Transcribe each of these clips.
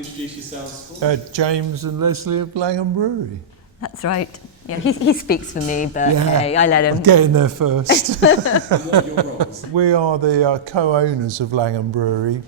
introduce yourselves? James and Leslie of Langham Brewery. That's right. Yeah, he speaks for me, but hey, I let him. I'm getting there first. What are your roles? We are the co-owners of Langham Brewery.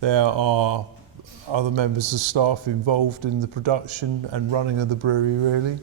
There are other members of staff involved in the production and running of the brewery, really.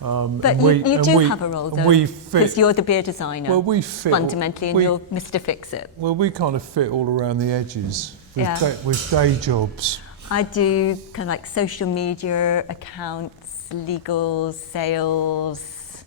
But you do have a role, though, because you're the beer designer, well, we fit fundamentally, and you're Mr. Fix-It. Well, we kind of fit all around the edges with day jobs. I do kind of like social media, accounts, legal, sales.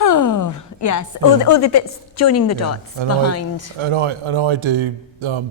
Oh, yes, all the bits, joining the dots and behind. I do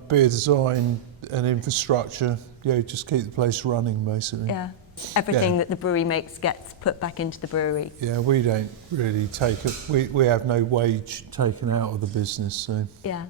beer design and infrastructure. Just keep the place running, basically. Yeah. Everything that the brewery makes gets put back into the brewery. Yeah, we don't really take it. We have no wage taken out of the business. So. Yeah.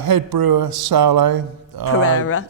Head brewer, Salo. Pereira.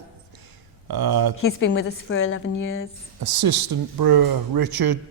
He's been with us for 11 years. Assistant brewer, Richard.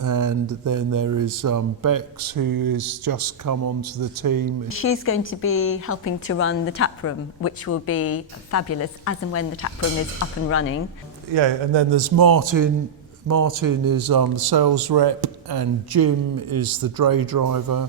And then there is Bex, who has just come onto the team. She's going to be helping to run the tap-rrom, which will be fabulous as and when the tap-rrom is up and running. Yeah, and then there's Martin. Martin is the sales rep, and Jim is the dray driver,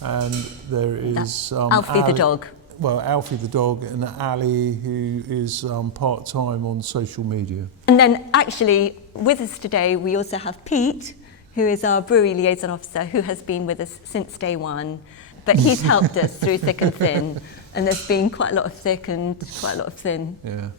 and there is Alfie the dog. Well, Alfie the dog, and Ali, who is part-time on social media. And then actually with us today we also have Pete, who is our brewery liaison officer, who has been with us since day one, but he's helped us through thick and thin, and there's been quite a lot of thick and quite a lot of thin. Yeah.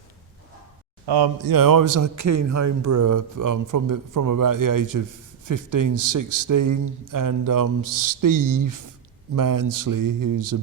I was a keen home brewer from about the age of 15, 16, and Steve Mansley, who's a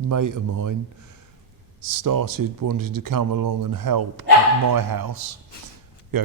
mate of mine, started wanting to come along and help at my house. I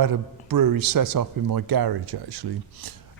had a brewery set up in my garage, actually,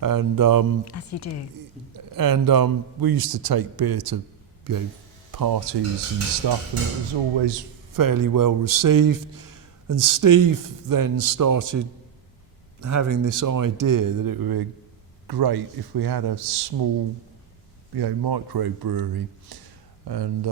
and as you do. And we used to take beer to parties and stuff, and it was always fairly well received. And Steve then started having this idea that it would be great if we had a small, micro brewery. And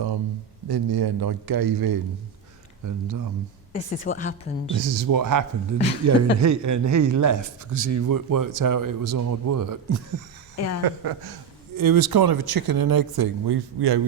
in the end, I gave in, and this is what happened. This is what happened, and he left because he worked out it was hard work. Yeah. It was kind of a chicken and egg thing. We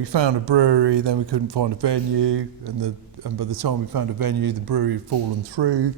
found a brewery, then we couldn't find a venue, and by the time we found a venue, the brewery had fallen through.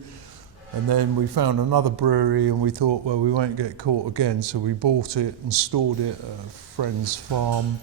And then we found another brewery, and we thought, well, we won't get caught again, so we bought it and stored it at a friend's farm.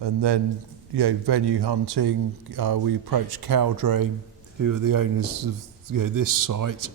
And then, venue hunting. We approached Caldrain, who are the owners of this site,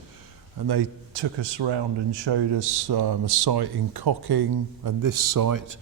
and they took us around and showed us a site in Cocking and this site,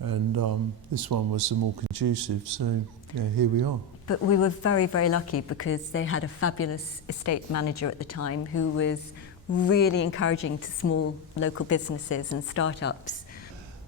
and this one was the more conducive. So here we are. But we were very, very lucky because they had a fabulous estate manager at the time who was really encouraging to small local businesses and startups.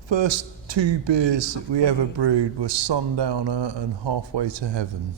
First two beers that we ever brewed were Sundowner and Halfway to Heaven.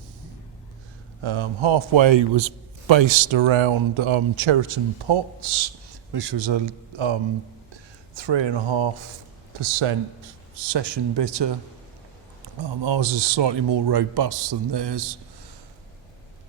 Halfway was based around Cheriton Potts, which was a 3.5% session bitter. Ours is slightly more robust than theirs.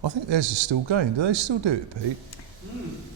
I think theirs is still going. Do they still do it, Pete?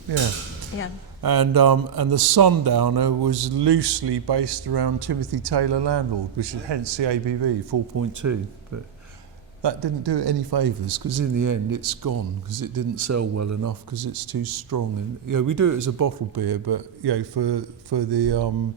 Yeah. Yeah. And the Sundowner was loosely based around Timothy Taylor Landlord, which is hence the ABV 4.2. But that didn't do it any favours, because in the end it's gone because it didn't sell well enough because it's too strong. And we do it as a bottled beer, but for the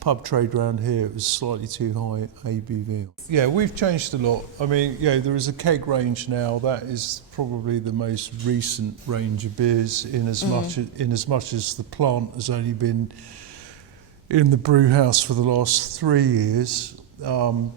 pub trade around here, it was slightly too high ABV. Yeah, we've changed a lot. I mean, there is a keg range now. That is probably the most recent range of beers, in as much as the plant has only been in the brew house for the last 3 years. But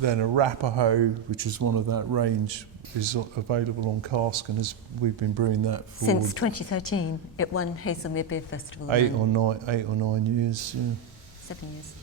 then Arapaho, which is one of that range, is available on cask, and we've been brewing that for since 2013. It won Hazelmere Beer Festival. 8 or 9 years. Yeah. 7 years.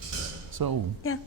So yeah,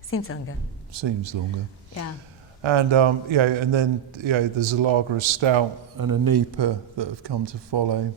seems longer. Seems longer. Yeah. And and then there's a lager, a stout, and a NEPA that have come to follow.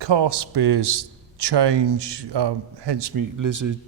Cask beers change, hence Mute Lizard.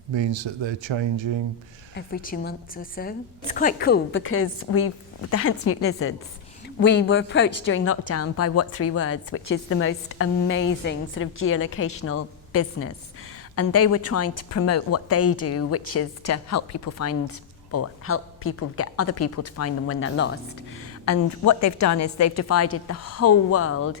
means that they're changing. Every 2 months or so. It's quite cool because the Hentsmute lizards, we were approached during lockdown by What Three Words, which is the most amazing sort of geolocational business. And they were trying to promote what they do, which is to help people find, or help people get other people to find them when they're lost. And what they've done is they've divided the whole world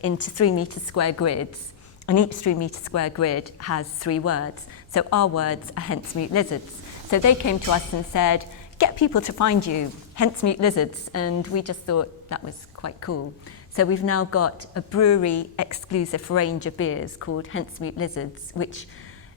into 3 metre square grids. And each 3 metre square grid has 3 words. So our words are Hentsmute lizards. So they came to us and said, get people to find you, Hentsmute lizards. And we just thought that was quite cool. So we've now got a brewery exclusive range of beers called Hentsmute lizards, which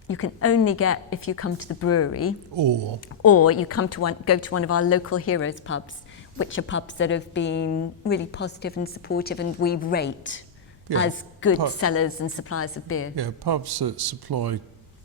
you can only get if you come to the brewery. Or you come to go to one of our local heroes pubs, which are pubs that have been really positive and supportive and we rate as good sellers and suppliers of beer. Yeah, pubs that supply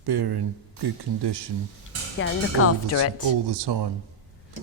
beer in good condition. Yeah, look after it. All the time.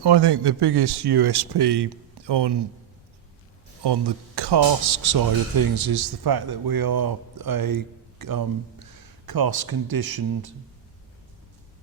I think the biggest USP on the cask side of things is the fact that we are a cask conditioned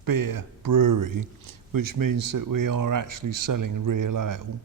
beer brewery, which means that we are actually selling real ale.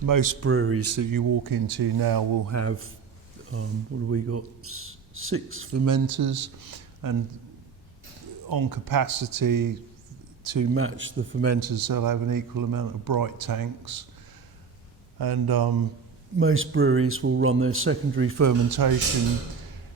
Most breweries that you walk into now will have, what have we got, 6 fermenters, and on capacity to match the fermenters they'll have an equal amount of bright tanks. And most breweries will run their secondary fermentation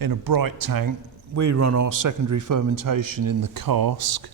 in a bright tank. We run our secondary fermentation in the cask,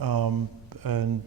and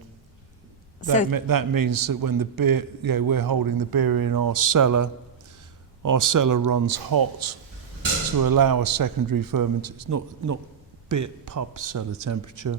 that means that when the beer, we're holding the beer in our cellar runs hot to allow a secondary fermentation. It's not beer pub cellar temperature.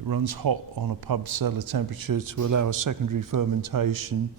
It runs hot on a pub cellar temperature to allow a secondary fermentation.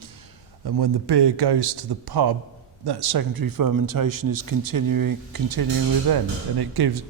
And when the beer goes to the pub, that secondary fermentation is continuing with them. And it gives,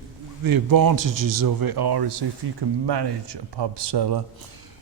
the advantages of it is if you can manage a pub cellar,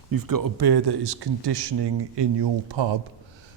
you've got a beer that is conditioning in your pub.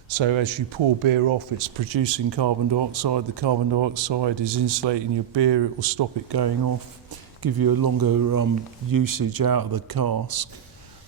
So as you pour beer off, it's producing carbon dioxide. The carbon dioxide is insulating your beer. It will stop it going off, give you a longer usage out of the cask.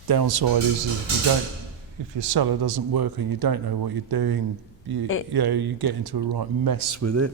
Downside is if your cellar doesn't work and you don't know what you're doing, you get into a right mess with it.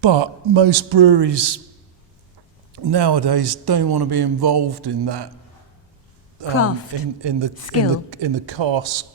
But most breweries nowadays don't want to be involved in that. Craft. In the cask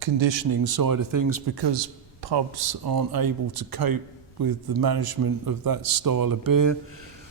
conditioning side of things, because pubs aren't able to cope with the management of that style of beer.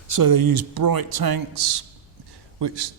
So they use bright tanks, which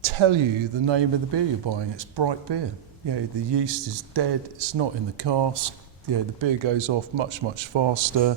tell you the name of the beer you're buying. It's bright beer. The yeast is dead. It's not in the cask. The beer goes off much faster,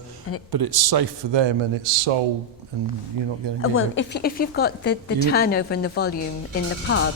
but it's safe for them and it's sold, and you're not going to get well, if you've got the turnover and the volume in the pub,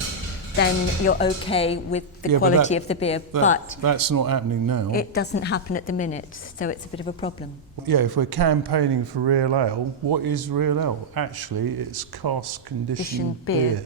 then you're okay with the quality of the beer. But that's not happening now. It doesn't happen at the minute, so it's a bit of a problem. If we're campaigning for real ale, what is real ale? Actually, it's cask conditioned beer.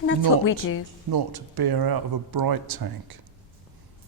And that's what we do. Not beer out of a bright tank.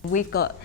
We've got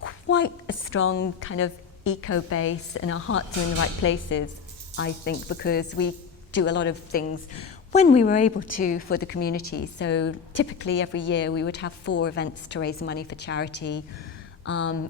quite a strong kind of eco base, and our hearts are in the right places, I think, because we do a lot of things when we were able to for the community. So typically every year we would have 4 events to raise money for charity,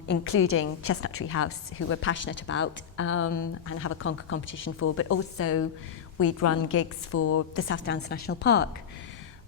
including Chestnut Tree House, who we're passionate about and have a conker competition for, but also we'd run gigs for the South Downs National Park.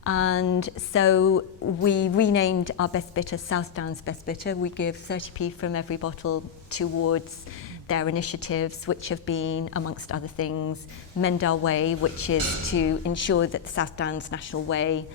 And so we renamed our best bitter South Downs Best Bitter. We give 30p from every bottle towards their initiatives, which have been, amongst other things, Mend Our Way, which is to ensure that the South Downs National Way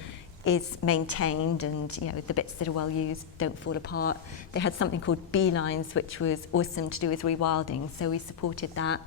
is maintained and the bits that are well used don't fall apart. They had something called Beelines, which was awesome to do with rewilding, so we supported that.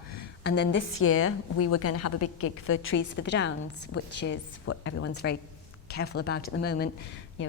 And then this year we were going to have a big gig for Trees for the Downs, which is what everyone's very careful about at the moment,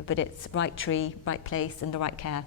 but it's right tree, right place and the right care.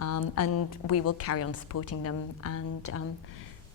And we will carry on supporting them, and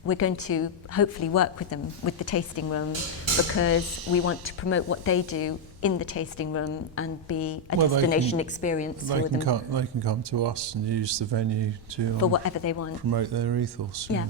we're going to hopefully work with them with the tasting room, because we want to promote what they do in the tasting room and be a destination experience for them. They can come to us and use the venue to for whatever they want. Promote their ethos. Yeah.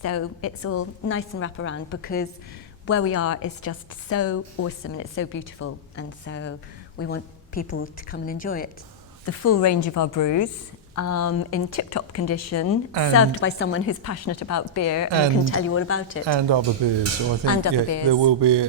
So it's all nice and wraparound, because where we are is just so awesome and it's so beautiful, and so we want people to come and enjoy it. The full range of our brews, in tip-top condition, served by someone who's passionate about beer and can tell you all about it. And other beers. So I think And other beers. there will be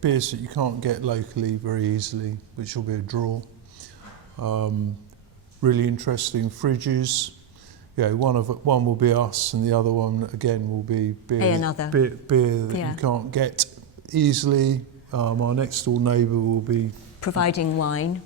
beers that you can't get locally very easily, which will be a draw. Really interesting fridges. One will be us, and the other one again will be beer that you can't get easily. Our next door neighbour will be providing wine.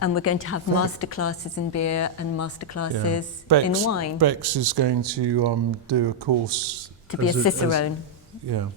And we're going to have masterclasses in beer and masterclasses in wine. Bex is going to do a course to be a cicerone. And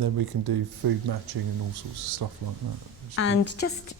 then we can do food matching and all sorts of stuff like that. And just,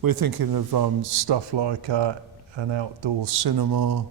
we're thinking of stuff like an outdoor cinema.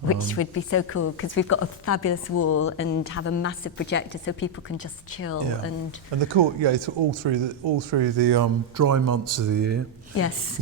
Which would be so cool, because we've got a fabulous wall and have a massive projector so people can just chill. And the court, all through the dry months of the year. Yes,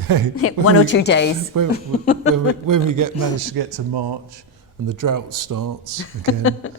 1 or 2 days. When we manage to get to March and the drought starts again.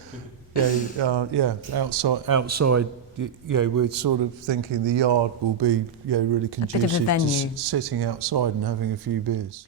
Outside. We're sort of thinking the yard will be really conducive venue. to sitting outside and having a few beers.